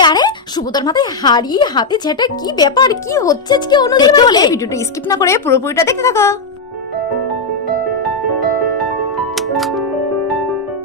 আরে সুব্রতর মাথায় হাড়ি হাতে ছেটে কি ব্যাপার, কি হচ্ছে আজকে অনুদের বাড়িতে? ভিডিওটা স্কিপ না করে পুরোপুরিটা দেখতে থাকো।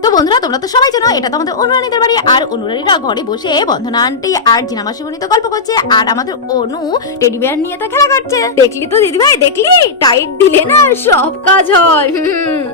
তো বন্ধুরা, তোমরা তো সবাই জানো এটা তো আমাদের অনুরানীদের বাড়ি। আর অনুরানীরা ঘরে বসে বন্ধনা আন্টি আর জিনা মাসিমণি তো গল্প করছে, আর আমাদের অনু টেডি বিয়ার নিয়ে তা খেলা করছে। দেখলি তো দিদি ভাই, দেখলি টাইট দিলে না সব কাজ হয়।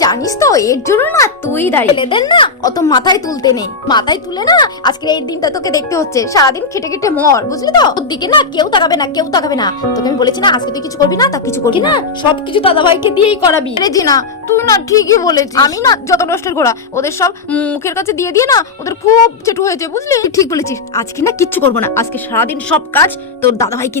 জানিস তো এর জন্য না তুই দাঁড়িয়ে দেন না অত মাথায় তুলতে নেই, মাথায় তুলে না আজকের এই দিনটা তোকে দেখতে হচ্ছে। সারাদিন খেটে খেটে মর, বুঝলি তো? ওর দিকে না কেউ তাকাবে না, কেউ তাকাবে না। তোকে আমি বলেছি না আজকে তুই কিছু করবি না, তা কিছু করবি না, সবকিছু দাদা ভাইকে দিয়েই করাবি। আরে জিনা তুই না ঠিকই বলেছিস, আমি না যত নষ্টের গোড়া ওদের সব মুখের কাছে দিয়ে দিয়ে না ওদের খুব চেটু হয়েছে, বুঝলি? ঠিক বলেছিস, আজকে না কিচ্ছু করবো না, আজকে সারাদিন সব কাজ তোর দাদা ভাইকে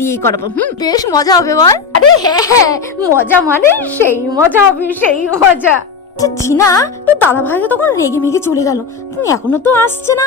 দিয়েই করাবো। বেশ মজা হবে বল। আরে হ্যাঁ, মজা মানে সেই মজা হবে, সেই মজা। জিনা তোর দাদা ভাই তো তখন রেগে মেগে চলে গেল, তুমি এখনো তো আসছে না।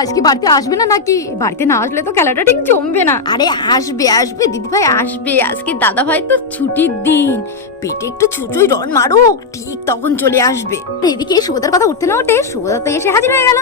আজকে বাড়িতে আসবে না নাকি? বাড়িতে না আসলে তো খেলাটা ঠিক জমবে না। আরে আসবে আসবে দিদি ভাই আসবে, আজকে দাদা ভাই তো ছুটির দিন, পেটে একটু ছুঁচুই রন মারুক, ঠিক তখন চলে আসবে। এদিকে সুগতার কথা উঠতে না উঠে সুগতা তো এসে হাজির হয়ে গেল।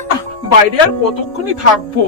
বাইরে আর কতক্ষণই থাকবো?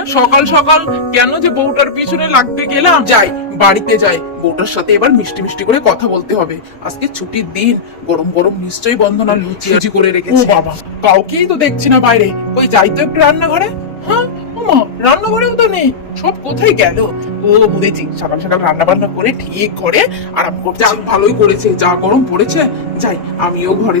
সকাল সকাল কেন যে বউটার পিছনে লাগতে গেলাম? যাই বাড়িতে যাই, বউটার সাথে এবার মিষ্টি মিষ্টি করে কথা বলতে হবে। আজকে ছুটির দিন, গরম গরম নিশ্চয়ই বন্ধনা লুচি করে রেখেছে। বাবা কাউকেই তো দেখছি না বাইরে, ওই যাই তো একটু রান্নাঘরে। হ্যাঁ ওমা, রান্নাঘরেও তো নেই, সব কোথায় গেল? ও বুঝেছি, সকাল সকাল রান্না বান্না করে ঠিক করে আরাম করছে। ভালোই করেছে, যা গরম পড়েছে। যাই আমিও ঘরে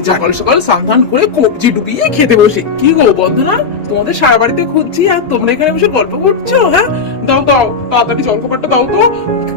যাই, সকাল সকাল স্নান করে কবজি ডুবিয়ে খেতে বসে। কি গো বন্ধনা, তোমাদের সারা বাড়িতে খুঁজছি আর তোমরা এখানে বসে গল্প করছো? হ্যাঁ দাও দাও তাড়াতাড়ি জলখাবারটা দাও তো,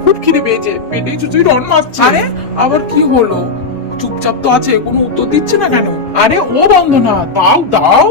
খুব খিদে পেয়েছে, পেটে চুচুই রন মারছে। আরে আবার কি হলো? চুপচাপ তো আছে, কোনো উত্তর দিচ্ছে না কেন? আরে ও বন্ধনা, দাও দাও।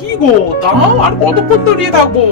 কি গো দাও, আর কতক্ষণ তো নিয়ে থাকবো,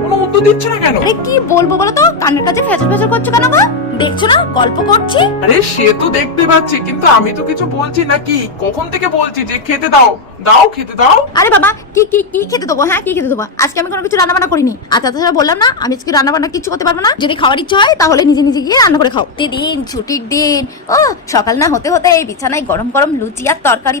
কোনো উত্তর দিচ্ছে না কেন? আরে কি বলবো বলো তো, কানের কাছে ফেসর ফেসর করছো কেন গো? দেখছো না গল্প করছি? আরে সে তো দেখতে পাচ্ছি, কিন্তু আমি তো কিছু বলছি নাকি? কখন থেকে বলছি যে খেতে দাও, দাও খেতে দাও। আরে বাবা কি কি কি খেতে দেবো? হ্যাঁ কি খেতে দেবো? আজকে আমি কোনো কিছু রান্না বান্না করিনি। আর তাছাড়া বললাম না আমি আজকে রান্না বান্না কিছু করতে পারবো না। যদি খাওয়ার ইচ্ছা হয় তাহলে নিজে নিজে গিয়ে রান্না করে খাও। দিন ছুটির দিন, ও সকাল না হতে হতে এই বিছানায় গরম গরম লুচি আর তরকারি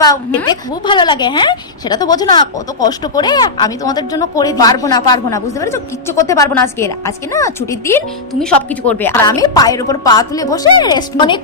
পাও, খেতে খুব ভালো লাগে। হ্যাঁ সেটা তো বোঝো না, কত কষ্ট করে আমি তোমাদের জন্য করে দিই। পারবো না বুঝতে পেরেছো? কিচ্ছু করতে পারবো না আজকে না ছুটির দিন, তুমি সবকিছু করবে আর আমি পায়ের উপর পা তুলে বসে রেস্ট। অনেক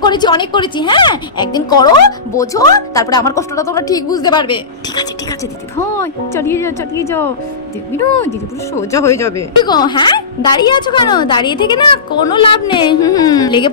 করেছি। হ্যাঁ একদিন করো, বোঝো, তারপরে আমার কষ্টটা তোমরা ঠিক বুঝতে পারবে। ঠিক আছে দিদি ভাই, চালিয়ে যাও, দেখবি না দিদি পুরো সোজা হয়ে যাবে। হ্যাঁ দাঁড়িয়ে আছো কেন? দাঁড়িয়ে থেকে না কোনো লাভ নেই। লেগে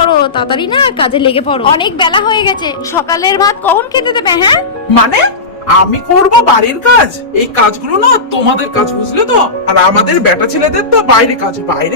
পড়ো তাড়াতাড়ি না কাজে লেগে পড়ো, অনেক বেলা হয়ে গেছে। সকালের ভাত কখন খেতে দেবে? হ্যাঁ মানে আমি করব বাড়ির কাজ? এই কাজগুলো না তোমাদের কাজ, বুঝলে তো? আর আমাদের বেটা ছেলেদের তো বাইরে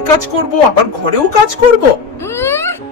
কাজ করব, আবার ঘরেও কাজ করব।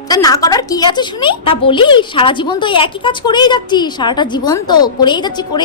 তা না করার কি আছে শুনি? তা বলি সারা জীবন তো একই কাজ করেই যাচ্ছি, সারাটা জীবন তো করেই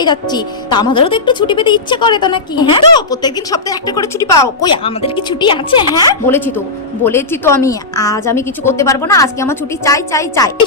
যাচ্ছি। তা আমাদেরও তো একটু ছুটি পেতে ইচ্ছে করে তো নাকি? হ্যাঁ তো প্রত্যেকদিন সপ্তাহে একটা করে ছুটি পাও, কই আমাদের কি ছুটি আছে? হ্যাঁ বলেছি তো আমি আজ আমি কিছু করতে পারবো না, আজকে আমার ছুটি চাই।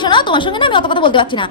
শোনো তোমার সঙ্গে না আমি অত কথা বলতে পারছি না।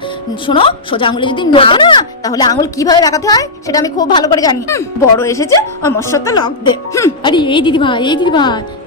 শোনো, সোজা আঙুলে যদি নড়ে না তাহলে আঙুল কিভাবে রাখাতে হয় সেটা আমি খুব ভালো করে জানি। বড় এসেছে আমার সাথে লাগবে। আরে এই দিদি ভাই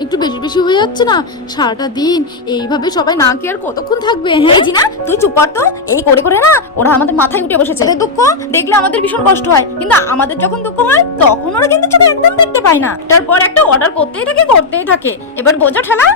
একটু বেশি হয়ে যাচ্ছে না? সারাটা দিন এইভাবে সবাই না কি আর কতক্ষণ থাকবে? হ্যাঁ জি না তুই চুপ কর তো। এই করে না ওরা আমাদের মাথায় উঠে বসেছে। ওদের দুঃখ দেখলে আমাদের ভীষণ কষ্ট হয়, কিন্তু আমাদের যখন দুঃখ হয় তখন ওরা কিন্তু চোখে একদম দেখতে পায় না। তারপর একটা অর্ডার করতেই থাকে। এবার বোঝা ঠেলা।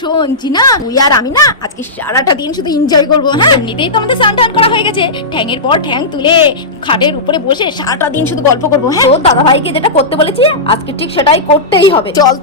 শোন জিনা, তুই আর আমি না আজকে সারাটা দিন শুধু এনজয় করবো। হ্যাঁ এমনিতেই তো আমাদের স্নান করা হয়ে গেছে, ঠ্যাঙের পর ঠ্যাং তুলে খাটের উপরে বসে সারাটা দিন শুধু গল্প করবো। হ্যাঁ তোর দাদা ভাইকে যেটা করতে বলেছি আজকে ঠিক সেটাই করতেই হবে। চল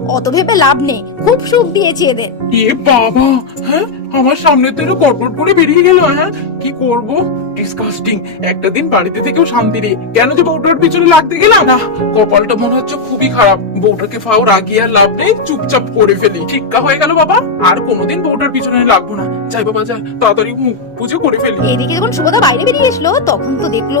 অত ভেবে লাভ নেই, খুব সুখ দিয়েছি এদের। এ বাবা, হ্যাঁ আমার সামনে তো একটু গড়বড় করে বেরিয়ে গেল। হ্যাঁ কি করব? ডিসকাস্টিং। একটা দিন বাড়িতে থেকেও শান্তি নেই, কেন যে বউটার পিছনে লাগতে গেলাম না। কপালটা মনে হচ্ছে খুবই খারাপ, বউটাকে ফাও রাগিয়ে আর লাভ নেই, চুপচাপ করে ফেলি। ঠিক্কা হয়ে গেল বাবা, আর কোনোদিন বউটার পিছনে লাগবো না। যাই বাবা যাই, তাড়াতাড়ি মুখ পুজো করে ফেলি। এদিকে যখন সুগতা বাইরে বেরিয়ে এসলো তখন তো দেখলো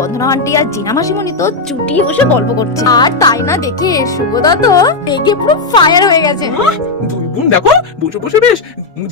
বন্ধনা আন্টি আর জিনা মাসিমণি তো চুটি বসে গল্প করছে। আর তাই না দেখে সুগতা তো এগে পুরো ফায়ার হয়ে গেছে। দুই বোন দেখো বসে বসে বেশ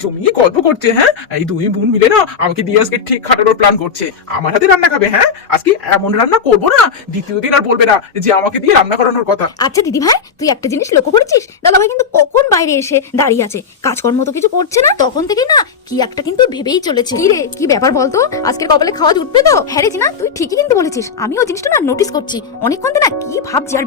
জমিয়ে গল্প করছে। হ্যাঁ এই দুই বোন মিলে না আমাকে দিয়ে আজকে ঠিক খাটানোর প্ল্যান করছে। আমার হাতে রান্না খাবে। হ্যাঁ আজকে এমন রান্না করবো না, দ্বিতীয় দিন আর বলবে না যে আমাকে দিয়ে রান্না করানোর কথা। আচ্ছা দিদি ভাই, তুই একটা জিনিস লক্ষ্য করেছিস? দাদা ভাই কিন্তু কখন বাইরে এসে দাঁড়িয়ে আছে, কাজকর্ম তো কিছু করছে না। তখন থেকে না কি একটা কিন্তু ভেবেই চলেছে। কি রে, কি ব্যাপার বলতো? আজকের কপালে খাওয়া জুটবে তো? হ্যাঁ রে জিনা, তুই ঠিকই কিন্তু বলেছিস। আমিও জিনিসটা না নোটিস করছি অনেকক্ষণ ধরে, না কি ভাবছি আর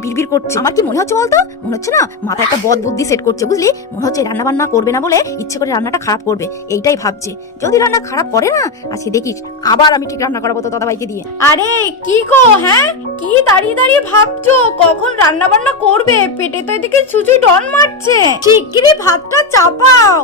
বিড়বিড় করছি। আমার কি মনে হচ্ছে বলতো, মনে হচ্ছে না মাথায় একটা বদ বুদ্ধি সেট করছে, বুঝলি? মনে হচ্ছে রান্না বান্না করবে না বলে ইচ্ছে করে রান্নাটা খারাপ করবে, এইটাই ভাবছে। যদি রান্না খারাপ করে না, আজকে দেখিস আবার আমি ঠিক রান্না করাবো তো দাদাভাইকে দিয়ে। আরে কি গো, হ্যাঁ কি দাঁড়িয়ে দাঁড়িয়ে ভাবছো কখন রান্না বান্না করবে? পেটে তো এদিকে ছুঁচুই ডন মারছে, শিগগিরই ভাতটা চাপাও।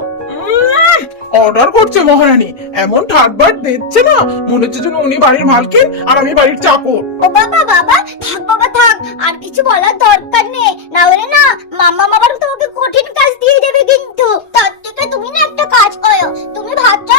অর্ডার করছে মহারানী, এমন ঠাটবাট দিচ্ছে না, মনে হচ্ছে যেন উনি বাড়ির মালকিন আর আমি বাড়ির চাকর। ও বাবা বাবা থাক বাবা থাক, আর কিছু বলার দরকার নেই, না হলে না মামা আবার তোমাকে কঠিন কাজ দিয়ে দেবে কিন্তু। তার থেকে তুমি না একটা কাজ করো, তুমি ভাতটা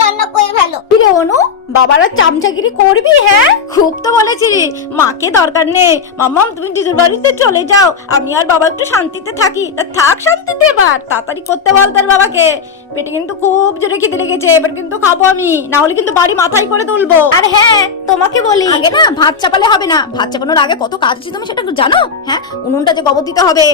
রান্না করে ফেলো। কিরে অনু, বাবারা চামচাগিরি করবি? হ্যাঁ খুব তো বলেছিলি, মাকে দরকার নেই, মাম্মাম তুমি দিদুর বাড়িতে চলে যাও, আমি আর বাবা একটু শান্তিতে থাকি। তা থাক শান্তিতে, এবার তাড়াতাড়ি করতে বল তার বাবাকে। পেটে কিন্তু খুব জোরে খিদে লেগেছে, এবার কিন্তু খাবো আমি, না হলে কিন্তু বাড়ি মাথায় করে তুলবো। আর হ্যাঁ তোমাকে বলি, আগে না ভাত চাপালে হবে না, ভাত চাপানোর আগে কত কাজ আছে তুমি সেটা একটু জানো? হ্যাঁ, উনুনটা যে গোবর দিতে হবে,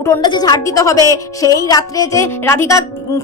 উঠোনটা যে ঝাড় দিতে হবে, সেই রাত্রে যে রাধিকা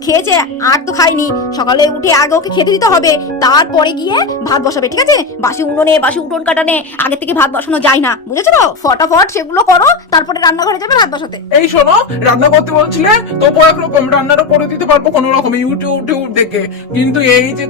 খেয়েছে আর তো খাইনি, সকালে উঠে আগে ওকে খেতে দিতে হবে, তারপরে গিয়ে ভাত বসাবে, ঠিক আছে? বাসি উনুনে বাসি উঠোন কাটানে আগে থেকে ভাত বসানো যায় না, বুঝেছো তো? ফটাফট সেগুলো করো, তারপরে রান্নাঘরে যাবে ভাত বসাতে। এই শোনো, রান্না করতে বলছিলে তবু একরকম রান্নাটা করে দিতে পারবো কোনো রকম ইউটিউব দেখে, কিন্তু এই যে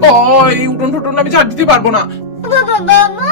এই উঠোন টুটন আমি ঝাড় দিতে পারবো না। বাবা বাবা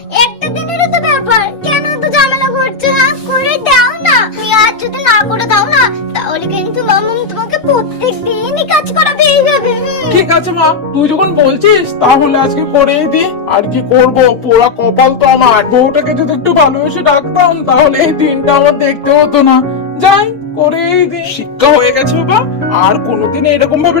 একটা দিনেরও তো ব্যাপার, কেন তো ঝামেলা করছো? হ্যাঁ করে দাও না, তুমি আজ যদি না করে দাও না তাহলে কিন্তু মামুন তোমাকে প্রত্যেক দিনই কাজ করাবে এইভাবে। ঠিক আছে মা, তুই যখন বলছিস তাহলে আজকে করেই দি। আর কি করব, পোড়া কপাল তো আমার। বউটাকে যদি একটু ভালোবেসে ডাকতাম তাহলে এই দিনটা আমার দেখতে হতো না। যাই করেই দি, শিক্ষা হয়ে গেছে বাবা, আর কোনোদিন এরকম ভাবে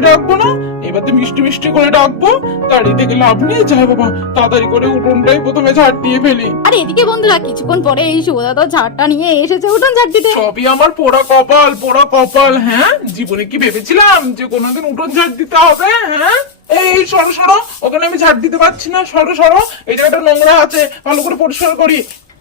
ডাকবো না। এবার তো মিষ্টি মিষ্টি করে ডাকবো, তাড়িয়ে থেকে লাভ নেই। যাই বাবা, তাড়াতাড়ি করে উঠোনটাই প্রথমে ঝাড় দিয়ে ফেলি। আর এদিকে বন্ধুরা কিছুক্ষণ পরে এই শুভদা তো ঝাড়টা নিয়ে এসেছে উঠোন ঝাড় দিতে। সবই আমার পোড়া কপাল, পোড়া কপাল। হ্যাঁ, জীবনে কি ভেবেছিলাম যে কোনোদিন উঠোন ঝাড় দিতে হবে? হ্যাঁ, এই সরো সরো, ওখানে আমি ঝাড় দিতে পারছি না, সরো সরো, এই জায়গাটা নোংরা আছে, ভালো করে পরিষ্কার করি।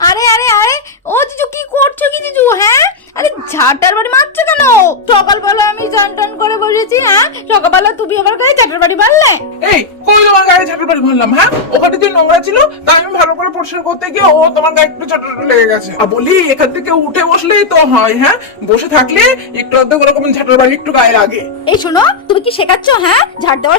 আরে আরে আরে, ও জিজু কি করছো কি জিজু? হ্যাঁ, আরে ঝাড়টার বাড়ি মারছো কেন? সকালবেলা আমি চান টান করে বসেছি, হ্যাঁ সকালবেলা তুমি আমার গায়ে ঝাঁটার বাড়ি মারলে? এই কই তোমার গায়ে ঝাঁটার বাড়ি মারলাম? হ্যাঁ, ওখানে যে নোংরা ছিল তাই আমি ভালো করে পরিষ্কার করতে গিয়ে ও তোমার গায়ে একটু ঝাঁটাটা লেগে গেছে। আর বলি এখান থেকে উঠে বসলেই তো হয়, হ্যাঁ বসে থাকলে একটু অর্ধেক ওরকম ঝাঁটার বাড়ি একটু গায়ে লাগে। এই শোনো, তুমি কি শেখাচ্ছ? হ্যাঁ ঝাড় দেওয়া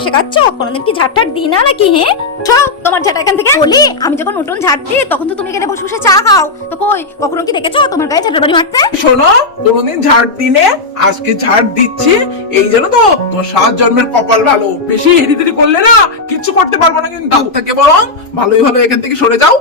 শেখাচ্ছ? কোনোদিন কি ঝাড়টার দিই না নাকি? হ্যাঁ ছাও তোমার ঝাড় এখান থেকে। বলি আমি যখন উঠোন ঝাড়ছি তখন তো তুমি এখানে বসে বসে চা খাও, তো কই কখনো কি দেখেছো তোমার গায়ে ঝাঁটার বাড়ি মারতে? শোনো, কোনোদিন ঝাড় দিনে, আজকে ঝাড় দিচ্ছি। এই জানো তো তোর 7 জন্মের কপাল ভালো, বেশি হেরিদেরি করলে না কিচ্ছু করতে পারবো না কিন্তু। তার থেকে বরং ভালোই ভালো এখান থেকে সরে যাও,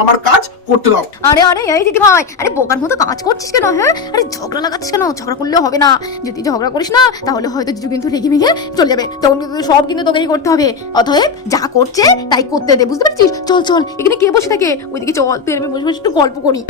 আমার কাজ করতে দাও। আরে আরে এই দিদি ভাই, আরে বোকার মতো কাজ করছিস কেন? হ্যাঁ, আরে ঝগড়া লাগাচ্ছিস কেন? ঝগড়া করলে হবে না, যদি ঝগড়া করিস না তাহলে হয়তো জিজু কিন্তু রেগে মেগে চলে যাবে, তখন কিন্তু সব কিন্তু তোকেই করতে হবে। অতএব যা করছে তাই করতে দে, বুঝতে পারছিস? চল চল, এখানে কে বসে থাকে? ওইদিকে চল, তুই আমি বসে বসে একটু গল্প করি।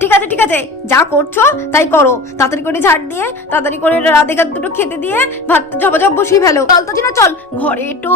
ঠিক আছে ঠিক আছে, যা করছো তাই করো, তাড়াতাড়ি করে ঝাড় দিয়ে তাড়াতাড়ি করে রাধিকা দুটো খেতে দিয়ে ভাত ঝপাঝপ বসিয়ে ফেলো। চল তো না, চল ঘরে একটু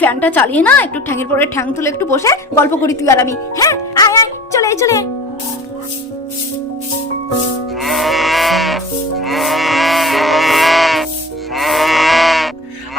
ফ্যানটা চালিয়ে না, একটু ঠ্যাঙের পরে ঠ্যাং তুলে একটু বসে গল্প করি তুই আর আমি। হ্যাঁ আয় আয়, চলে আয়, চলে আয়।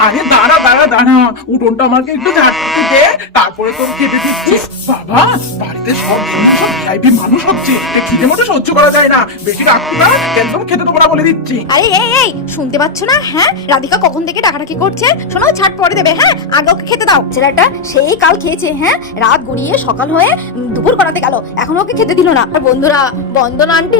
আরে দাঁড়া দাঁড়া দাঁড়া, উঠোনটা আমাকে একটু ঝাড়তে দে, তারপরে তোর খেতে দিচ্ছি। বাবা, বাড়িতে সব সব ভিআইপি মানুষ হচ্ছে, খিদে মোটে সহ্য করা যায় না, বেশি রাখতে না, একদম খেতে দেবো না বলে দিচ্ছি। আরে এই এই, শুনতে পাচ্ছ না? হ্যাঁ রাধিকা কখন থেকে ডাকাডাকি করছে, শোনো ছাড় পরে দেবে। হ্যাঁ আগে ওকে খেতে দাও, ছেলেটা সেই কাল খেয়েছে, হ্যাঁ রাত গড়িয়ে সকাল হয়ে দুপুর করাতে গেল, এখন ওকে খেতে দিল না। আর বন্ধুরা, বন্দনা আন্টি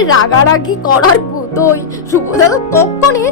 রাগারাগি করার ভূতই শুভদা তো তখনই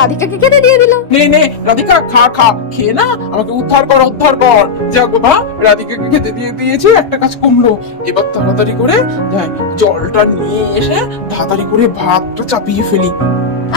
রাধিকাকে খেতে দিয়ে দিল। নে নে রাধিকা, খা খা, খেয়ে না আমাকে উদ্ধার কর, উদ্ধার কর। যাক বাবা, রাধিকাকে খেতে দিয়ে দিয়েছি, একটা কাজ কমলো। এবার তাড়াতাড়ি করে যাই, জলটা নিয়ে এসে তাড়াতাড়ি করে ভাতটা চাপিয়ে ফেলি।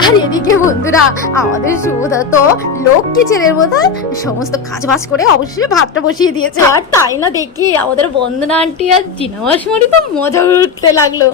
আর এদিকে বন্ধুরা, আমাদের শুভদা তো লক্ষ্মী ছেলের মতো সমস্ত কাজ বাজ করে অবশ্যই ভাতটা বসিয়ে দিয়েছে। আর তাই না দেখি আমাদের বন্দনা আন্টি আর জিনা মাসিমণি তো মজা উঠতে লাগলো।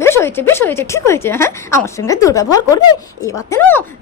বেশ হয়েছে বেশ হয়েছে, ঠিক হয়েছে। হ্যাঁ আমার সঙ্গে দুর্ব্যবহার করবে এবার তো,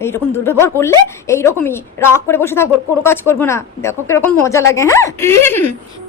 এইরকম দুর্ব্যবহার করলে এইরকমই রাগ করে বসে থাকবো, কোনো কাজ করবো না, দেখো কিরকম মজা লাগে। হ্যাঁ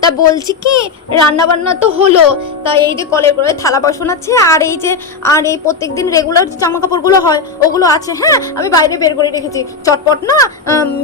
তা বলছি কি, রান্না বান্না তো হলো, তা এই যে কলের করে থালা বাসন আছে, আর এই যে আর এই প্রত্যেকদিন রেগুলার যে জামা কাপড়গুলো হয় ওগুলো আছে, হ্যাঁ আমি বাইরে বের করে রেখেছি। চটপট না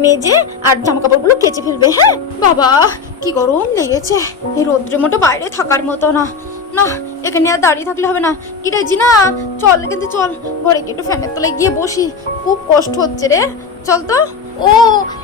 মেজে আর জামা কাপড়গুলো কেচে ফেলবে। হ্যাঁ বাবা কি গরম লেগেছে, এই রোদ্রের মতো বাইরে থাকার মতো না। না এখানে আর দাঁড়িয়ে থাকলে হবে না। কি রে জিনা, চল কিন্তু চল ঘরে গিয়ে একটু ফ্যানের তলায় গিয়ে বসি, খুব কষ্ট হচ্ছে রে, চল তো। ও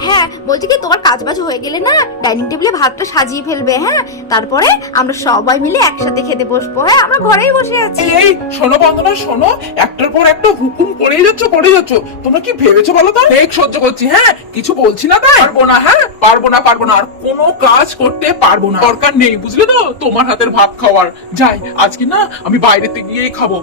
হ্যাঁ, বলছি কি তোমার কাজ বাজ হয়ে গেলে না ডাইনিং টেবিলে ভাতটা সাজিয়ে ফেলবে, হ্যাঁ তারপরে আমরা সবাই মিলে একসাথে খেতে বসবো। হ্যাঁ আমরা ঘরেই বসে আছি। এই শোনো বন্ধনা শোনো, একটার পর একটা হুকুম করেই যাচ্ছ। তোমরা কি ভেবেছো বলো তো? এক সহ্য করছি, হ্যাঁ কিছু বলছি না তাই। পারবো না, হ্যাঁ পারবো না আর কোনো কাজ করতে পারবো না। দরকার নেই বুঝলে তো তোমার হাতের ভাত খাওয়ার। যাই আজকে না আমি বাইরেতে গিয়েই খাবো।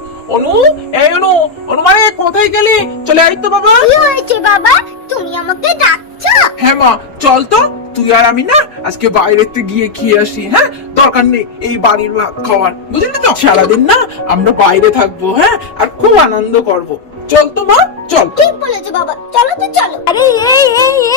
অনু, এই অনু, অনুমানে কোথায় গেলি? চলে আয় তো বাবা। কি হয়েছে বাবা, তুমি আমাকে ডাকছো? হ্যাঁ মা চল তো, তুই আর আমি না আজকে বাইরেতে গিয়ে খেয়ে আসি। হ্যাঁ দরকার নেই এই বাড়ির ভাত খাওয়ার, বুঝলি তো? সারাদিন না আমরা বাইরে থাকবো, হ্যাঁ আর খুব আনন্দ করবো। চল তো মা, চল। ঠিক বলেছো বাবা, চলো তো চলো। আরে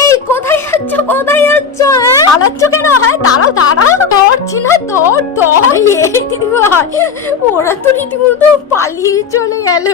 এই কোথায় যাচ্ছ, হ্যাঁ পালাচ্ছ কেন? হ্যাঁ দাঁড়াও ধরছি না, এই দিদি ভাই, ওরা তো রীতিমতো পালিয়ে চলে গেল।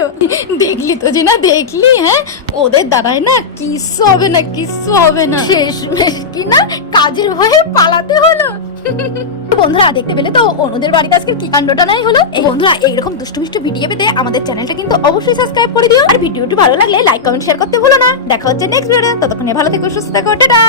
দেখলি তো জিনা, দেখলি? হ্যাঁ ওদের দ্বারায় না কিচ্ছু হবে না, শেষমেশ কি না কাজের ভয়ে পালাতে হলো। বন্ধুরা দেখতে পেলে তো অনুদের বাড়িতে আজকে কি কাণ্ডটা নাই হলো। এই বন্ধুরা এইরকম দুষ্টু মিষ্টু ভিডিও পেতে আমাদের চ্যানেলটা কিন্তু অবশ্যই সাবস্ক্রাইব করে দিও, আর ভিডিওটি ভালো লাগলে লাইক কমেন্ট শেয়ার করতে ভুলো না। দেখা হচ্ছে নেক্সট ভিডিওতে, ততক্ষণে ভালো থেকো, সুস্থ থেকো, টাটা।